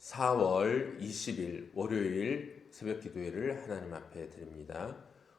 4월 20일 월요일 새벽 기도회를 하나님 앞에 드립니다.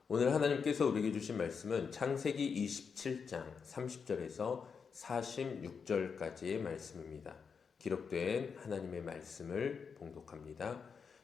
오늘 하나님께서 우리에게 주신 말씀은 창세기 27장 30절에서 46절까지의 말씀입니다. 기록된 하나님의 말씀을 봉독합니다.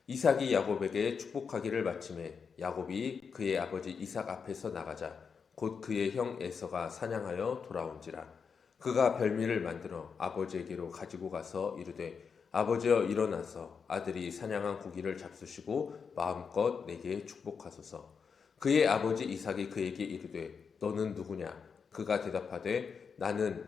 이삭이 야곱에게 축복하기를 마침에 야곱이 그의 아버지 이삭 앞에서 나가자 곧 그의 형 에서가 사냥하여 돌아온지라. 그가 별미를 만들어 아버지에게로 가지고 가서 이르되 아버지여 일어나서 아들이 사냥한 고기를 잡수시고 마음껏 내게 축복하소서. 그의 아버지 이삭이 그에게 이르되 너는 누구냐? 그가 대답하되 나는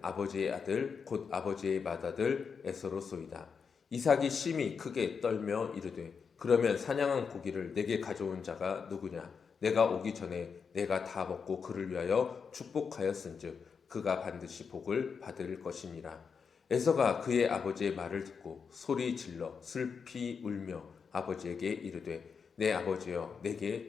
아버지의 아들 곧 아버지의 맏아들 에서로소이다. 이삭이 심히 크게 떨며 이르되 그러면 사냥한 고기를 내게 가져온 자가 누구냐? 내가 오기 전에 내가 다 먹고 그를 위하여 축복하였은즉 그가 반드시 복을 받을 것이니라. 에서가 그의 아버지의 말을 듣고 소리 질러 슬피 울며 아버지에게 이르되 내 아버지여 내게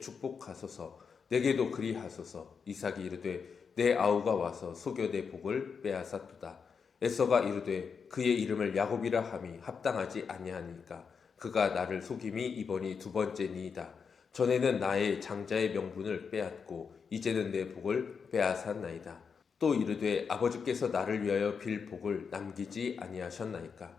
축복하소서. 내게도 그리하소서. 이삭이 이르되 내 아우가 와서 속여 내 복을 빼앗았도다. 에서가 이르되 그의 이름을 야곱이라 함이 합당하지 아니하니까 그가 나를 속임이 이번이 두 번째니이다. 전에는 나의 장자의 명분을 빼앗고 이제는 내 복을 빼앗았나이다. 또 이르되 아버지께서 나를 위하여 빌 복을 남기지 아니하셨나이까.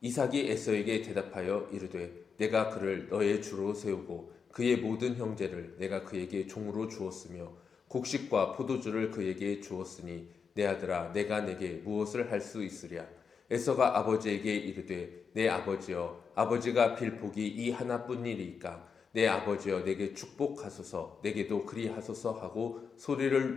이삭이 에서에게 대답하여 이르되 내가 그를 너의 주로 세우고 그의 모든 형제를 내가 그에게 종으로 주었으며 곡식과 포도주를 그에게 주었으니 내 아들아 내가 내게 무엇을 할 수 있으랴. 에서가 아버지에게 이르되 내 아버지여 아버지가 빌 복이 이 하나뿐이리이까. 내 아버지여 내게 축복하소서. 내게도 그리하소서 하고 소리를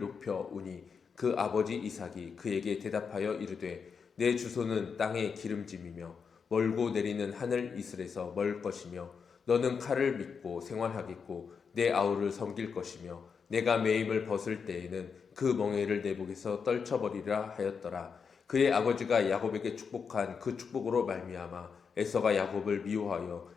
높여 우니 그 아버지 이삭이 그에게 대답하여 이르되 내 주소는 땅의 기름짐이며 멀고 내리는 하늘 이슬에서 멀 것이며 너는 칼을 믿고 생활하겠고 내 아우를 섬길 것이며 내가 매임을 벗을 때에는 그 멍에를 내 목에서 떨쳐버리라 하였더라. 그의 아버지가 야곱에게 축복한 그 축복으로 말미암아 에서가 야곱을 미워하여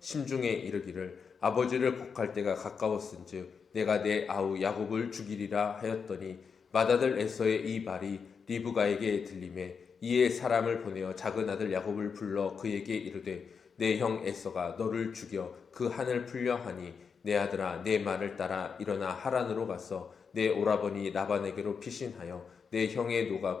심중에 이르기를 아버지를 곡할 때가 가까웠은즉 내가 내 아우 야곱을 죽이리라 하였더니 맏아들 에서의 이 말이 리브가에게 들림에 이에 사람을 보내어 작은 아들 야곱을 불러 그에게 이르되 내 형 에서가 너를 죽여 그 한을 풀려 하니 내 아들아 내 말을 따라 일어나 하란으로 가서 내 오라버니 라반에게로 피신하여 내 형의 노가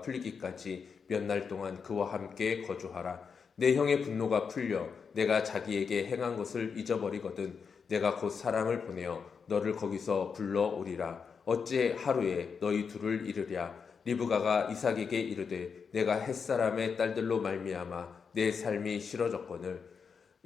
풀리기까지 몇 날 동안 그와 함께 거주하라. 내 형의 분노가 풀려 내가 자기에게 행한 것을 잊어버리거든 내가 곧 사람을 보내어 너를 거기서 불러오리라. 어찌 하루에 너희 둘을 이르랴. 리브가가 이삭에게 이르되 내가 햇사람의 딸들로 말미암아 내 삶이 싫어졌거늘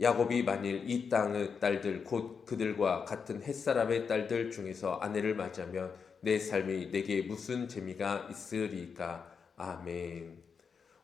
야곱이 만일 이 땅의 딸들 곧 그들과 같은 햇사람의 딸들 중에서 아내를 맞이하면 내 삶이 내게 무슨 재미가 있으리까. 아멘.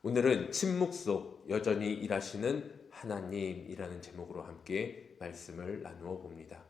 오늘은 침묵 속 여전히 일하시는 하나님이라는 제목으로 함께 말씀을 나누어 봅니다.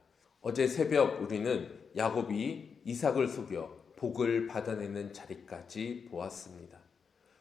어제 새벽 우리는 야곱이 이삭을 속여 복을 받아내는 자리까지 보았습니다.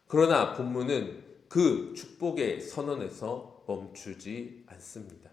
그러나 본문은 그 축복의 선언에서 멈추지 않습니다.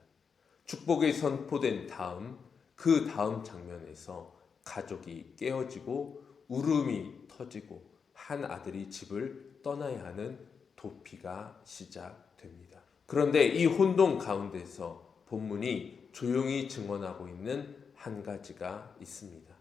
축복이 선포된 다음 그 다음 장면에서 가족이 깨어지고 울음이 터지고 한 아들이 집을 떠나야 하는 도피가 시작됩니다. 그런데 이 혼돈 가운데서 본문이 조용히 증언하고 있는 한 가지가 있습니다.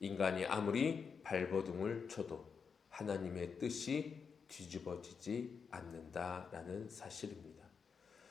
인간이 아무리 발버둥을 쳐도 하나님의 뜻이 뒤집어지지 않는다라는 사실입니다.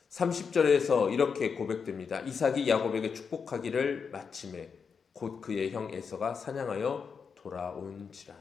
30절에서 이렇게 고백됩니다. 이삭이 야곱에게 축복하기를 마침에 곧 그의 형 에서가 사냥하여 돌아온지라.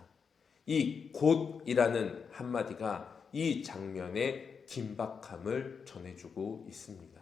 이 곧이라는 한마디가 이 장면의 긴박함을 전해주고 있습니다.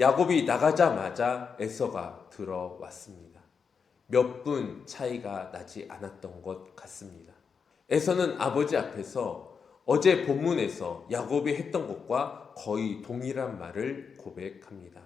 야곱이 나가자마자 에서가 들어왔습니다. 몇 분 차이가 나지 않았던 것 같습니다. 에서는 아버지 앞에서 어제 본문에서 야곱이 했던 것과 거의 동일한 말을 고백합니다.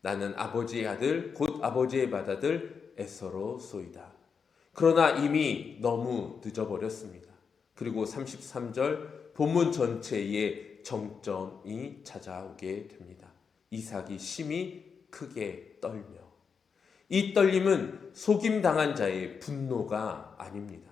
나는 아버지의 아들 곧 아버지의 맏아들 에서로소이다. 그러나 이미 너무 늦어버렸습니다. 그리고 33절 본문 전체에 정점이 찾아오게 됩니다. 이삭이 심히 크게 떨며 이 떨림은 속임당한 자의 분노가 아닙니다.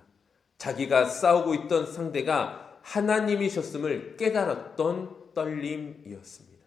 자기가 싸우고 있던 상대가 하나님이셨음을 깨달았던 떨림이었습니다.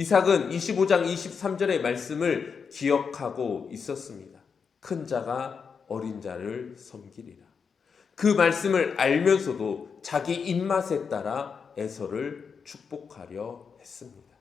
이삭은 25장 23절의 말씀을 기억하고 있었습니다. 큰 자가 어린 자를 섬기리라. 그 말씀을 알면서도 자기 입맛에 따라 에서를 축복하려 했습니다.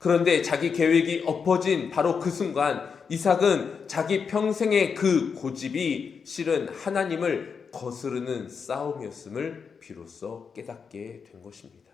그런데 자기 계획이 엎어진 바로 그 순간 이삭은 자기 평생의 그 고집이 실은 하나님을 거스르는 싸움이었음을 비로소 깨닫게 된 것입니다.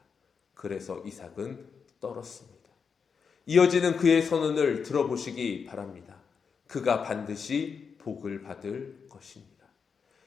그래서 이삭은 떨었습니다. 이어지는 그의 선언을 들어보시기 바랍니다. 그가 반드시 복을 받을 것입니다.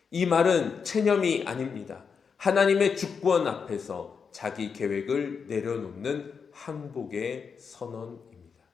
이 말은 체념이 아닙니다. 하나님의 주권 앞에서 자기 계획을 내려놓는 항복의 선언입니다.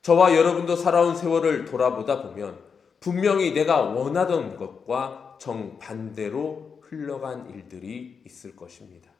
저와 여러분도 살아온 세월을 돌아보다 보면 분명히 내가 원하던 것과 정반대로 흘러간 일들이 있을 것입니다.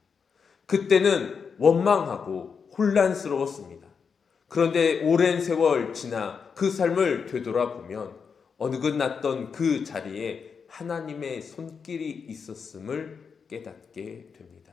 그때는 원망하고 혼란스러웠습니다. 그런데 오랜 세월 지나 그 삶을 되돌아보면 어느덧 났던 그 자리에 하나님의 손길이 있었음을 깨닫게 됩니다.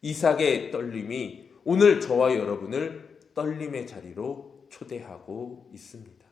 이삭의 떨림이 오늘 저와 여러분을 떨림의 자리로 초대하고 있습니다.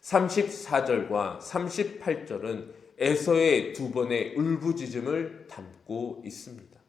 34절과 38절은 에서의 두 번의 울부짖음을 담고 있습니다.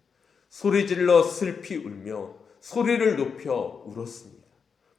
소리질러 슬피 울며 소리를 높여 울었습니다.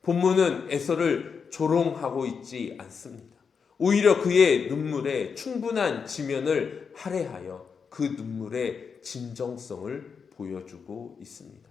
본문은 에서를 조롱하고 있지 않습니다. 오히려 그의 눈물에 충분한 지면을 할애하여 그 눈물의 진정성을 보여주고 있습니다.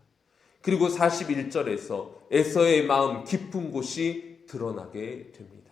그리고 41절에서 에서의 마음 깊은 곳이 드러나게 됩니다.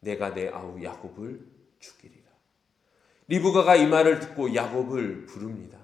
내가 내 아우 야곱을 죽이리라. 리브가가 이 말을 듣고 야곱을 부릅니다.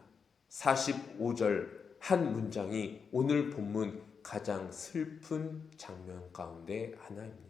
45절 한 문장이 오늘 본문 가장 슬픈 장면 가운데 하나입니다.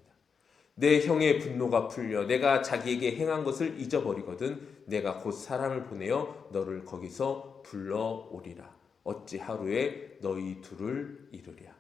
내 형의 분노가 풀려 내가 자기에게 행한 것을 잊어버리거든 내가 곧 사람을 보내어 너를 거기서 불러오리라. 어찌 하루에 너희 둘을 이루랴.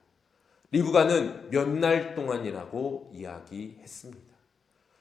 리브가는 몇 날 동안이라고 이야기했습니다.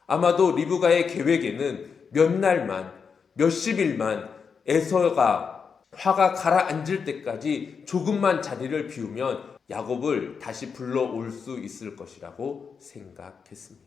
아마도 리브가의 계획에는 몇 날만, 몇십 일만 에서가 화가 가라앉을 때까지 조금만 자리를 비우면 야곱을 다시 불러올 수 있을 것이라고 생각했습니다.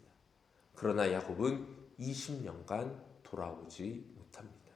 그러나 야곱은 20년간 돌아오지 못합니다.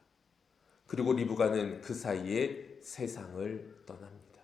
그리고 리브가는 그 사이에 세상을 떠납니다.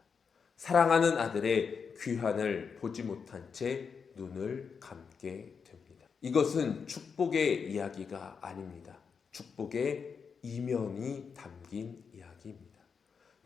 사랑하는 아들의 귀환을 보지 못한 채 눈을 감게 됩니다. 이것은 축복의 이야기가 아닙니다. 축복의 이면이 담긴 이야기입니다.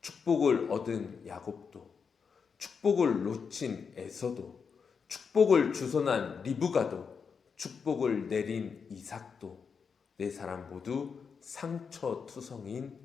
축복을 얻은 야곱도, 축복을 놓친 에서도, 축복을 주선한 리브가도, 축복을 내린 이삭도 네 사람 모두 상처투성인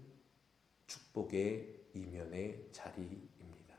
축복의 이면의 자리입니다.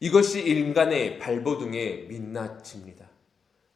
이것이 인간의 발버둥의 민낯입니다.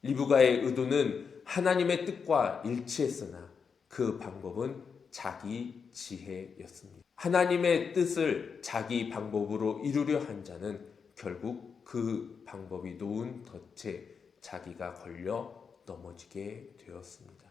리브가의 의도는 하나님의 뜻과 일치했으나 그 방법은 자기 지혜였습니다. 하나님의 뜻을 자기 방법으로 이루려 한 자는 결국 그 방법이 놓은 덫에 자기가 걸려 넘어지게 되었습니다.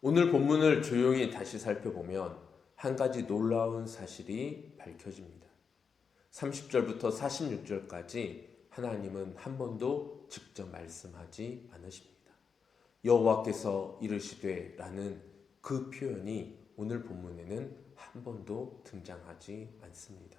오늘 본문을 조용히 다시 살펴보면 한 가지 놀라운 사실이 밝혀집니다. 30절부터 46절까지 하나님은 한 번도 직접 말씀하지 않으십니다. 여호와께서 이르시되 라는 그 표현이 오늘 본문에는 한 번도 등장하지 않습니다.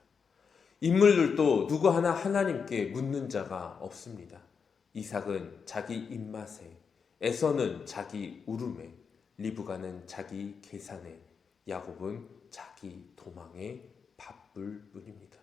인물들도 누구 하나 하나님께 묻는 자가 없습니다. 이삭은 자기 입맛에, 에서는 자기 울음에, 리브가는 자기 계산에, 야곱은 자기 도망에 바쁠 뿐입니다.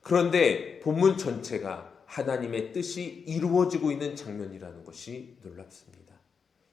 그런데 본문 전체가 하나님의 뜻이 이루어지고 있는 장면이라는 것이 놀랍습니다.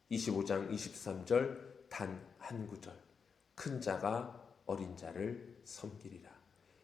25장 23절 단 한 구절, 큰 자가 어린 자를 섬기리라.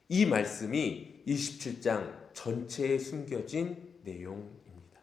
이 말씀이 27장 전체에 숨겨진 내용입니다.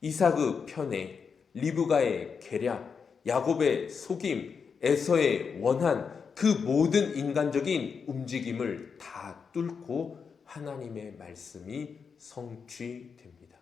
이삭의 편애, 리브가의 계략, 야곱의 속임, 에서의 원한, 그 모든 인간적인 움직임을 다 뚫고 하나님의 말씀이 성취됩니다.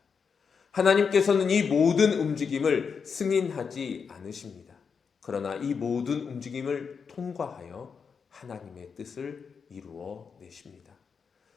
하나님께서는 이 모든 움직임을 승인하지 않으십니다. 그러나 이 모든 움직임을 통과하여 하나님의 뜻을 이루어 내십니다.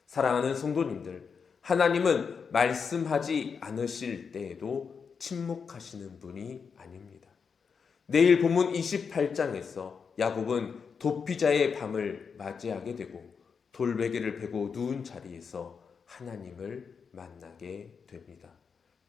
사랑하는 성도님들, 하나님은 말씀하지 않으실 때에도 침묵하시는 분이 아닙니다. 내일 본문 28장에서 야곱은 도피자의 밤을 맞이하게 되고 돌베개를 베고 누운 자리에서 하나님을 만나게 됩니다.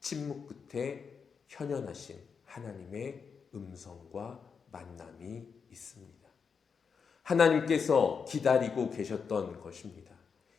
침묵 끝에 현현하신 하나님의 음성과 만남이 있습니다. 하나님께서 기다리고 계셨던 것입니다.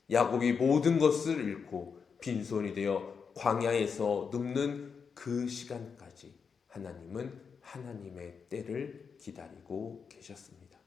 야곱이 모든 것을 잃고 빈손이 되어 광야에서 눕는 그 시간까지 하나님은 하나님의 때를 기다리고 계셨습니다.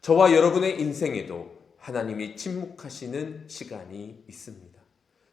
저와 여러분의 인생에도 하나님이 침묵하시는 시간이 있습니다.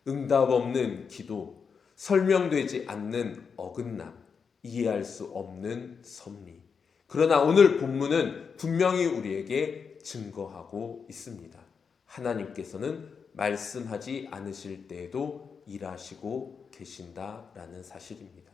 응답 없는 기도, 설명되지 않는 어긋남, 이해할 수 없는 섭리. 그러나 오늘 본문은 분명히 우리에게 증거하고 있습니다. 하나님께서는 말씀하지 않으실 때에도 일하시고 계신다라는 사실입니다.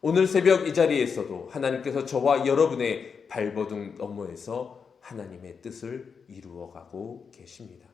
오늘 새벽 이 자리에서도 하나님께서 저와 여러분의 발버둥 너머에서 하나님의 뜻을 이루어가고 계십니다.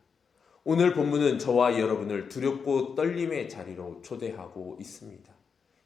오늘 본문은 저와 여러분을 두렵고 떨림의 자리로 초대하고 있습니다.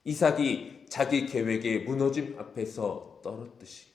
이삭이 자기 계획의 무너짐 앞에서 떨었듯이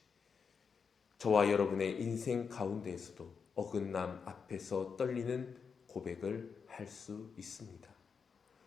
저와 여러분의 인생 가운데에서도 어긋남 앞에서 떨리는 고백을 할 수 있습니다.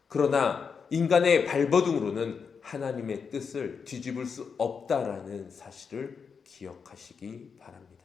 그러나 인간의 발버둥으로는 하나님의 뜻을 뒤집을 수 없다라는 사실을 기억하시기 바랍니다.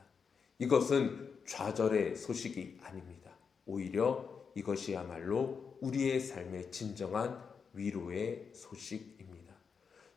이것은 좌절의 소식이 아닙니다. 오히려 이것이야말로 우리의 삶의 진정한 위로의 소식입니다.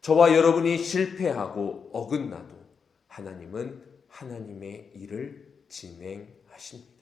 저와 여러분이 실패하고 어긋나도 하나님은 하나님의 일을 진행하십니다.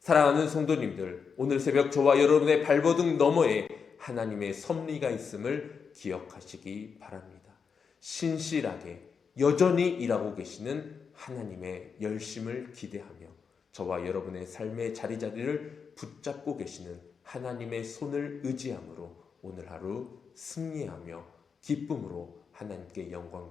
사랑하는 성도님들, 오늘 새벽 저와 여러분의 발버둥 너머에 하나님의 섭리가 있음을 기억하시기 바랍니다. 신실하게 여전히 일하고 계시는 하나님의 열심을 기대하며 저와 여러분의 삶의 자리자리를 붙잡고 계시는 하나님의 손을 의지함으로 오늘 하루 승리하며 기쁨으로 하나님께 영광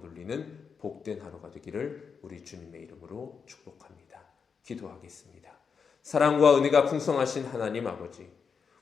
돌리는 복된 하루가 되기를 우리 주님의 이름으로 축복합니다. 기도하겠습니다. 사랑과 은혜가 풍성하신 하나님 아버지,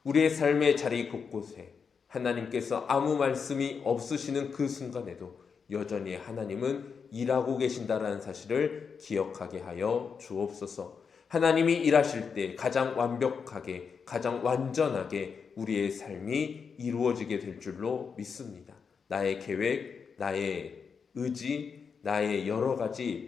우리의 삶의 자리 곳곳에 하나님께서 아무 말씀이 없으시는 그 순간에도 여전히 하나님은 일하고 계신다라는 사실을 기억하게 하여 주옵소서. 하나님이 일하실 때 가장 완벽하게, 가장 완전하게 우리의 삶이 이루어지게 될 줄로 믿습니다. 나의 계획, 나의 의지, 나의 여러 가지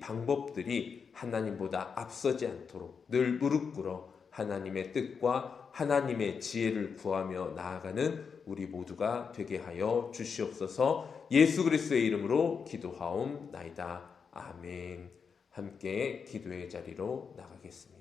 방법들이 하나님보다 앞서지 않도록 늘 무릎 꿇어 하나님의 뜻과 하나님의 지혜를 구하며 나아가는 우리 모두가 되게 하여 주시옵소서. 예수 그리스도의 이름으로 기도하옵나이다. 아멘. 함께 기도의 자리로 나가겠습니다.